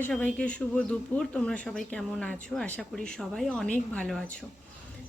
High সবাইকে শুভ দুপুর। তোমরা সবাই কেমন আছো? আশা করি সবাই অনেক ভালো আছো।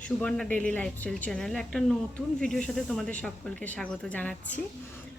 সুবর্ণা ডেলি লাইফস্টাইল চ্যানেলে একটা নতুন ভিডিওর সাথে তোমাদের সকলকে স্বাগত জানাচ্ছি।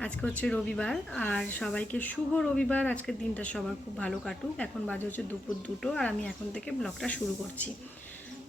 আজকে হচ্ছে রবিবার, আর সবাইকে শুভ রবিবার। আজকের দিনটা সবার খুব ভালো কাটুক। এখন বাজে হচ্ছে দুপুর 2টো, আর আমি এখন থেকে ব্লগটা শুরু করছি।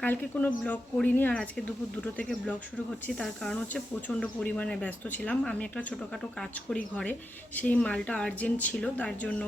কালকে কোনো ব্লগ করিনি, আর আজকে দুপুর 2টো থেকে ব্লগ শুরু করছি। তার কারণ হচ্ছে প্রচণ্ড পরিমাণে ব্যস্ত ছিলাম। আমি একটা ছোটোখাটো কাজ করি ঘরে, সেই মালটা আর্জেন্ট ছিল, তার জন্য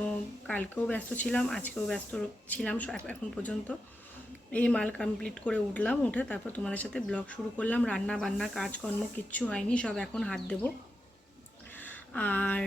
কালকেও ব্যস্ত ছিলাম, আজকেও ব্যস্ত ছিলাম এখন পর্যন্ত। এই মাল কমপ্লিট করে উঠলাম, উঠে তারপর তোমাদের সাথে ব্লগ শুরু করলাম। রান্না বান্না কাজকর্ম কিচ্ছু হয়নি, সব এখন হাত দেবো। আর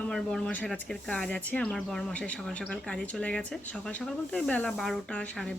আমার বড়মশাইয়ের আজকের কাজ আছে। আমার বড়মশাই সকাল সকাল কাজে চলে গেছে। সকাল সকাল বলতে বেলা 12টা সাড়ে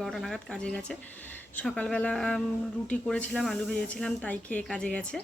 12টা নাগাদ কাজে গেছে। সকালবেলা রুটি করেছিলাম, আলু ভেজেছিলাম, তাই খেয়ে কাজে গেছে।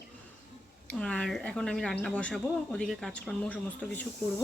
আর এখন আমি রান্না বসাবো, ওদিকে কাজকর্ম সমস্ত কিছু করব।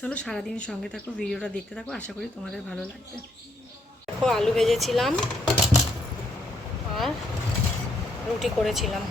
চলো সারাদিন সঙ্গে থাকো, ভিডিওটা দেখতে থাকো, আশা করি তোমাদের ভালো লাগবে। দেখো আলু ভেজেছিলাম আর রুটি করেছিলাম।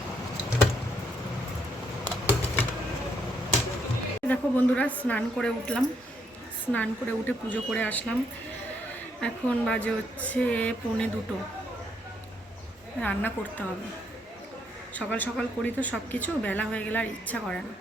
দেখো বন্ধুরা, স্নান করে উঠলাম, স্নান করে উঠে পুজো করে আসলাম। এখন বাজে হচ্ছে 1:45। রান্না করতে হবে, সকাল সকাল করি তো সব কিছু, বেলা হয়ে গেলে আর ইচ্ছা করে না।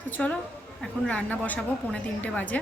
তো চলো এখন রান্না বসাবো। 2:45 বাজে।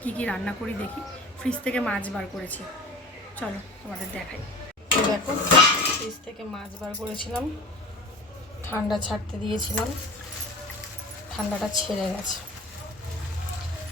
কি কি রান্না করি দেখি। ফ্রিজ থেকে মাছ বার করেছি, চলো তোমাদের দেখাই। দেখো ফ্রিজ থেকে মাছ বার করেছিলাম, ঠান্ডা ছাড়তে দিয়েছিলাম, ঠান্ডাটা ছেড়ে গেছে।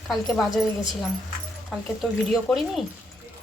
কালকে বাজারে গেছিলাম, কালকে তো ভিডিও করিনি।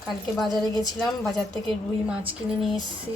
কালকে বাজারে গেছিলাম, বাজার থেকে রুই মাছ কিনে নিয়ে এসেছি,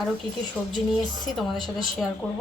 আরও কী কী সবজি নিয়ে এসেছি তোমাদের সাথে শেয়ার করব।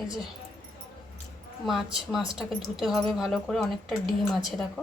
এই যে মাছটাকে ধুতে হবে ভালো করে। অনেকটা ডিম আছে, দেখো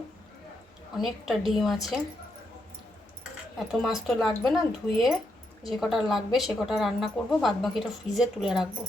অনেকটা ডিম আছে। এত মাছ তো লাগবে না, ধুয়ে যে কটা লাগবে সে কটা রান্না করব, বাদ বাকিটা ফ্রিজে তুলে রাখবো।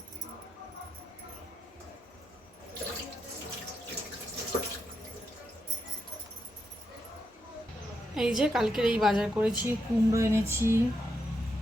এই যে কালকের এই বাজার করেছি, কুমড়ো এনেছি,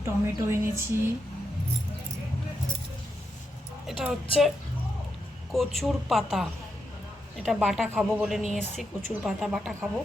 টমেটো এনেছি, এটা হচ্ছে কচুর পাতা, এটা বাটা খাবো বলে নিয়ে এসেছি, কচুর পাতা বাটা খাবো।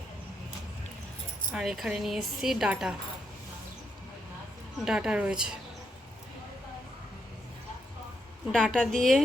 আর এখানে নিয়ে এসেছি ডাটা রয়েছে, ডাটা দিয়ে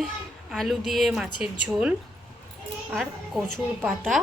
আলু দিয়ে মাছের ঝোল আর কচুর পাতা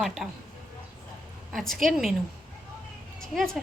বাটা আজকের মেনু। ঠিক আছে,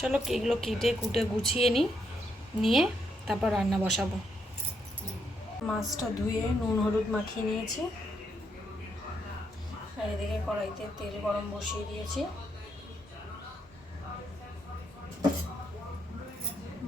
চলো এগুলো কেটে কুটে গুছিয়ে নিয়ে তারপর রান্না বসাবো। মাছটা ধুয়ে নুন হলুদ মাখিয়ে নিয়েছি, আর এদিকে কড়াইতে তেল গরম বসিয়ে দিয়েছি।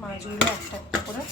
মাছগুলো একটা একটা করে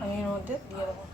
আমি এর মধ্যে দিয়ে দেবো।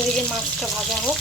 এদিকে মাছটা ভাজা হোক,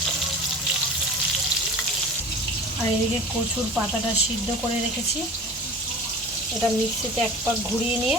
আর এদিকে কচুর পাতাটা সিদ্ধ করে রেখেছি। এটা মিক্সিতে এক পাক ঘুরিয়ে নিয়ে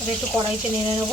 এটা একটু কড়াইতে নেড়ে নেব।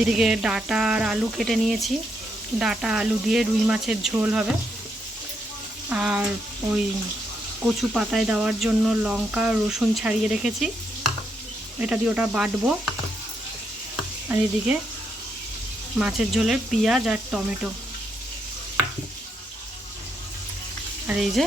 এদিকে ডাটা আর আলু কেটে নিয়েছি, ডাটা আলু দিয়ে রুই মাছের ঝোল হবে। আর ওই কচু পাতায় দেওয়ার জন্য লঙ্কা রসুন ছাড়িয়ে রেখেছি, এটা দিয়ে ওটা বাটবো। আর এদিকে মাছের ঝোলের পেঁয়াজ আর টমেটো, আর এই যে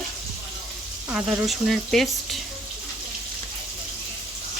আদা রসুনের পেস্ট।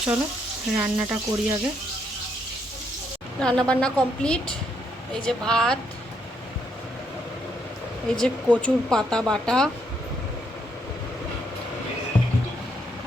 চলো রান্নাটা করি আগে। রান্না বান্না কমপ্লিট। এই যে ভাত, এই যে কচুর পাতা বাটা,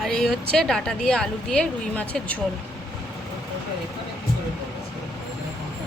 আর এই হচ্ছে ডাটা দিয়ে আলু দিয়ে রুই মাছের ঝোল।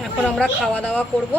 এখন আমরা খাওয়া দাওয়া করব,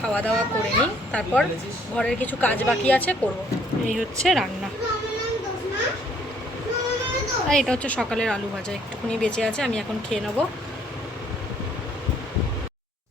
খাওয়া দাওয়া করে নিই, তারপর ঘরের কিছু কাজ বাকি আছে করব। এই হচ্ছে রান্না। আর এটা হচ্ছে সকালের আলু ভাজা, একটুখানি বেঁচে আছে, আমি এখন খেয়ে নেবো।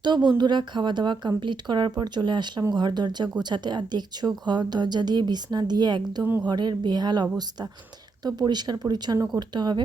তো বন্ধুরা, খাওয়া দাওয়া কমপ্লিট করার পর চলে আসলাম ঘর দরজা গোছাতে। আর দেখছো ঘর দরজা দিয়ে বিছনা দিয়ে একদম ঘরের বেহাল অবস্থা। তো পরিষ্কার পরিচ্ছন্ন করতে হবে।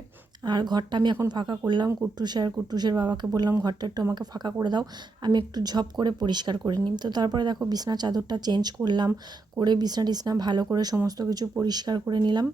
আর ঘরটা আমি এখন ফাঁকা করলাম। কুট্টুসের বাবাকে বললাম ঘরটা একটু আমাকে ফাঁকা করে দাও, আমি একটু ঝপ করে পরিষ্কার করে নিই। তো তারপরে দেখো বিছনার চাদরটা চেঞ্জ করলাম, করে বিছনা টিছনা ভালো করে সমস্ত কিছু পরিষ্কার করে নিলাম।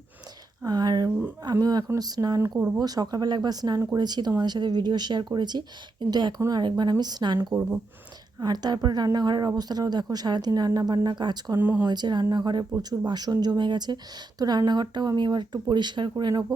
আর আমিও এখনও স্নান করব। সকালবেলা একবার স্নান করেছি, তোমাদের সাথে ভিডিও শেয়ার করেছি, কিন্তু এখনও আরেকবার আমি স্নান করব। আর তারপরে রান্নাঘরের অবস্থাটাও দেখো, সারাদিন রান্না বান্না কাজকর্ম হয়েছে, রান্নাঘরে প্রচুর বাসন জমে গেছে। তো রান্নাঘরটাও আমি এবার একটু পরিষ্কার করে নেব।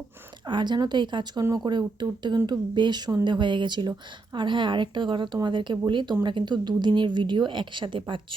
আর জানো তো এই কাজকর্ম করে উঠতে উঠতে কিন্তু বেশ সন্ধে হয়ে গেছিলো। আর হ্যাঁ, আরেকটা কথা তোমাদেরকে বলি, তোমরা কিন্তু দুদিনের ভিডিও একসাথে পাচ্ছ।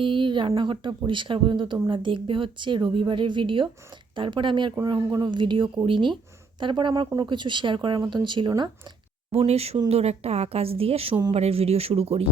এই রান্নাঘরটা পরিষ্কার পর্যন্ত তোমরা দেখবে হচ্ছে রবিবারের ভিডিও। তারপরে আমি আর কোনোরকম কোনো ভিডিও করিনি। তারপর আমার কোনো কিছু শেয়ার করার মতন ছিল না। বনের সুন্দর একটা আকাশ দিয়ে সোমবারের ভিডিও শুরু করি।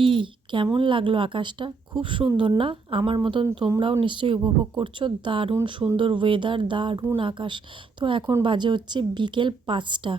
কি কেমন লাগলো আকাশটা? খুব সুন্দর না? আমার মতন তোমরাও নিশ্চয়ই উপভোগ করছো। দারুণ সুন্দর ওয়েদার, দারুণ আকাশ। তো এখন বাজে হচ্ছে বিকেল 5টা।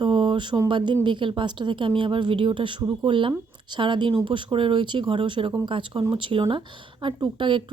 তো সোমবার দিন বিকেল 5টা থেকে আমি আবার ভিডিওটা শুরু করলাম। সারাদিন উপোস করে রয়েছি, ঘরেও সেরকম কাজকর্ম ছিল না। আর টুকটাক একটু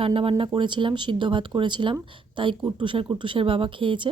রান্নাবান্না করেছিলাম, সিদ্ধ ভাত করেছিলাম, তাই কুট্টুসের বাবা খেয়েছে।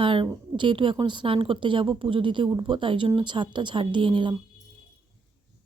আর যেহেতু এখন স্নান করতে যাব, পুজো দিতে উঠবো, তাই জন্য ছাদটা ঝাড় দিয়ে নিলাম।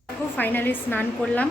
দেখো ফাইনালি স্নান করলাম,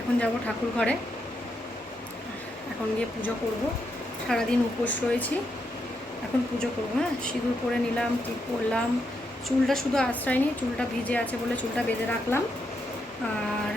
এখন যাব ঠাকুর ঘরে, এখন গিয়ে পুজো করব। সারাদিন উপোস রয়েছি, এখন পুজো করবো। হ্যাঁ, সিঁদুর পরে নিলাম, টিপ পরলাম, চুলটা শুধু আশ্রয়নি, চুলটা ভিজে আছে বলে চুলটা বেঁধে রাখলাম। আর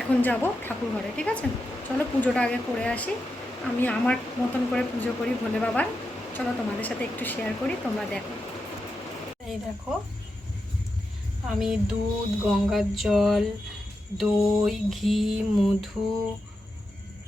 এখন যাব ঠাকুর ঘরে, ঠিক আছে? চলো পুজোটা আগে করে আসি। আমি আমার মতন করে পুজো করি ভোলে বাবার। চলো তোমাদের সাথে একটু শেয়ার করি, তোমরা দেখো। এই দেখো, আমি দুধ, গঙ্গার জল, দই, ঘি, মধু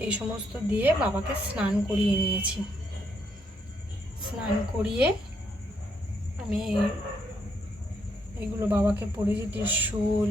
এই সমস্ত দিয়ে বাবাকে স্নান করিয়ে নিয়েছি। স্নান করিয়ে আমি এগুলো বাবাকে পরিয়ে, ত্রিশূল,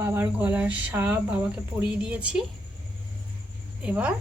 বাবার গলার সাপ বাবাকে পরিয়ে দিয়েছি। এবার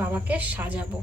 বাবাকে সাজাবো।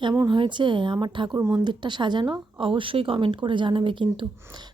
কেমন হয়েছে আমার ঠাকুর মন্দিরটা সাজানো? অবশ্যই কমেন্ট করে জানাবে কিন্তু।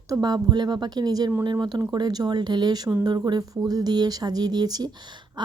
তো ভোলে বাবাকে নিজের মনের মতন করে জল ঢেলে সুন্দর করে ফুল দিয়ে সাজিয়ে দিয়েছি।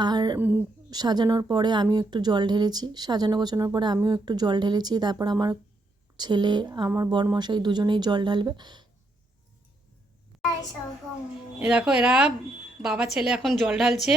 আর সাজানোর পরে আমিও একটু জল ঢেলেছি, সাজানো গোছানোর পরে আমিও একটু জল ঢেলেছি। তারপর আমার ছেলে, আমার বরমশাই দুজনেই জল ঢালবে। এ দেখো, এরা বাবা ছেলে এখন জল ঢালছে,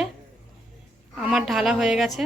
আমার ঢালা হয়ে গেছে।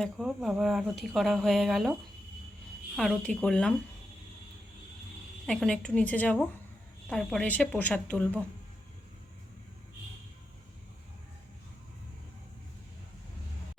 দেখো বাবার আরতি করা হয়ে গেল, আরতি করলাম। এখন একটু নিচে যাব, তারপরে এসে প্রসাদ তুলব।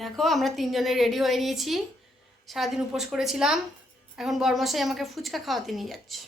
দেখো আমরা তিনজনে রেডি হয়ে নিয়েছি, সারাদিন উপোস করেছিলাম। এখন বরমশাই আমাকে ফুচকা খাওয়াতে নিয়ে যাচ্ছে।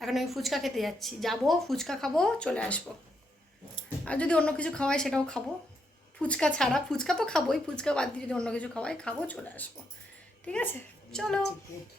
এখন আমি ফুচকা খেতে যাচ্ছি, যাব ফুচকা খাবো, চলে আসবো। আর যদি অন্য কিছু খাওয়াই সেটাও খাবো, ফুচকা ছাড়া। ফুচকা তো খাবোই, ফুচকা বাদ দিয়ে যদি অন্য কিছু খাওয়াই খাবো, চলে আসবো। ঠিক আছে, চলো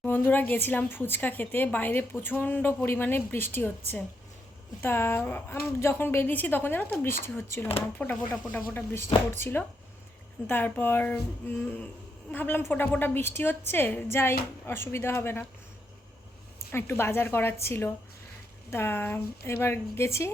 বন্ধুরা। গেছিলাম ফুচকা খেতে, বাইরে প্রচণ্ড পরিমাণে বৃষ্টি হচ্ছে। তা আমি যখন বেরিয়েছি তখন জানো তো বৃষ্টি হচ্ছিল না, ফোটা ফোটা ফোটা ফোটা বৃষ্টি পড়ছিল। তারপর ভাবলাম ফোটা ফোটা বৃষ্টি হচ্ছে, যাই, অসুবিধা হবে না। একটু বাজার করার ছিল, তা এবার গেছি।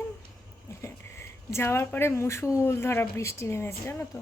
যাওয়ার পরে মুষুল ধরা বৃষ্টি নেমেছে, জানো তো।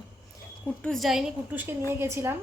কুট্টুস যায়নি, কুট্টুসকে নিয়ে গেছিলাম,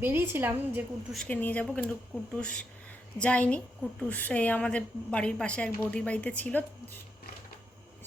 বেরিয়েছিলাম যে কুট্টুসকে নিয়ে যাব, কিন্তু কুট্টুস যায়নি। কুট্টুস এই আমাদের বাড়ির পাশে এক বৌদির বাড়িতে ছিল,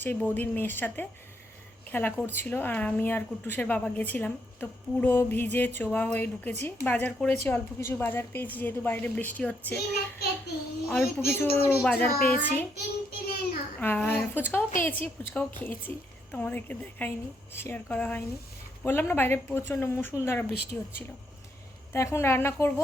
সেই বৌদির মেয়ের সাথে খেলা করছিল, আর আমি আর কুট্টুসের বাবা গেছিলাম। তো পুরো ভিজে চোবা হয়ে ঢুকেছি। বাজার করেছি, অল্প কিছু বাজার পেয়েছি, যেহেতু বাইরে বৃষ্টি হচ্ছে অল্প কিছু বাজার পেয়েছি, আর ফুচকাও পেয়েছি, ফুচকাও খেয়েছি। তোমাদেরকে দেখাইনি, শেয়ার করা হয়নি। বললাম না বাইরে প্রচণ্ড মুষলধারা বৃষ্টি হচ্ছিল। তো এখন রান্না করব,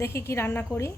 দেখি কি রান্না করি।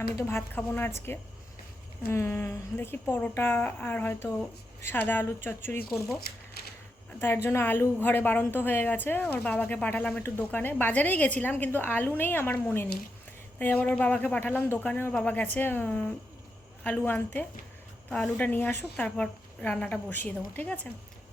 আমি তো ভাত খাবো না আজকে, দেখি পরোটা আর হয়তো সাদা আলুর চচ্চড়ি করব। তার জন্য আলু ঘরে বাড়ন্ত হয়ে গেছে, ওর বাবাকে পাঠালাম একটু দোকানে। বাজারেই গেছিলাম কিন্তু আলু নেই, আমার মনে নেই, তাই আবার ওর বাবাকে পাঠালাম দোকানে। ওর বাবা গেছে আলু আনতে, তো আলুটা নিয়ে আসুক, তারপর রান্নাটা বসিয়ে দেবো, ঠিক আছে।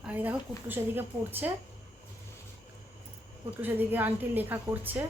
আর এই দেখো কুট্টু সেদিকে পড়ছে, কুট্টু সেদিকে আন্টির লেখা করছে।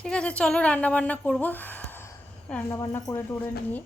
ঠিক আছে, চলো রান্নাবান্না করব। রান্নাবান্না করে টোরে নিই।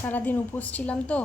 সারাদিন উপোস ছিলাম, তো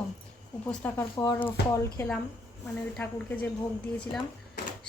উপোস থাকার পর ফল খেলাম, মানে ওই ঠাকুরকে যে ভোগ দিয়েছিলাম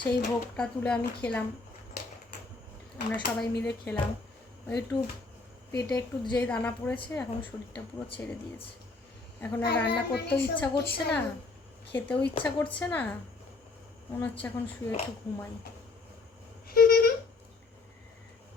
সেই ভোগটা তুলে আমি খেলাম, আমরা সবাই মিলে খেলাম। একটু পেটে একটু যে দানা পড়েছে, এখন শরীরটা পুরো ছেড়ে দিয়েছে। এখন আর রান্না করতেও ইচ্ছা করছে না, খেতেও ইচ্ছা করছে না, মনে হচ্ছে এখন শুয়ে একটু ঘুমাই।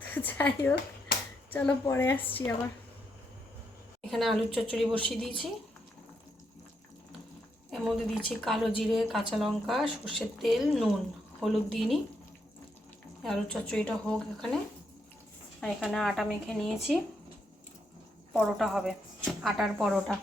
তো যাই হোক, চলো পরে আসছি আবার। এখানে আলুর চচ্চড়ি বসিয়ে দিয়েছি, এর মধ্যে দিয়েছি কালো জিরে, কাঁচা লঙ্কা, সর্ষের তেল, নুন, হলুদ দিইনি। আলুর চচ্চড়িটা হোক এখানে। আর এখানে আটা মেখে নিয়েছি, পরোটা হবে, আটার পরোটা।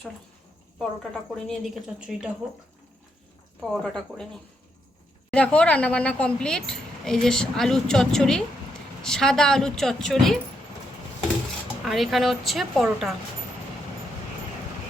চলো পরোটাটা করে নিই, এদিকে চচ্চড়িটা হোক, পরোটাটা করে নিই। দেখো রান্নাবান্না কমপ্লিট। এই যে আলুর চচ্চড়ি, সাদা আলুর চচ্চড়ি, আর এখানে হচ্ছে পরোটা।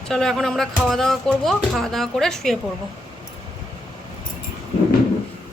চলো এখন আমরা খাওয়া দাওয়া করব, খাওয়া দাওয়া করে শুয়ে পড়ব।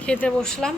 খেতে বসলাম,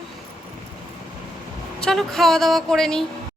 চলো খাওয়া দাওয়া করে নিই।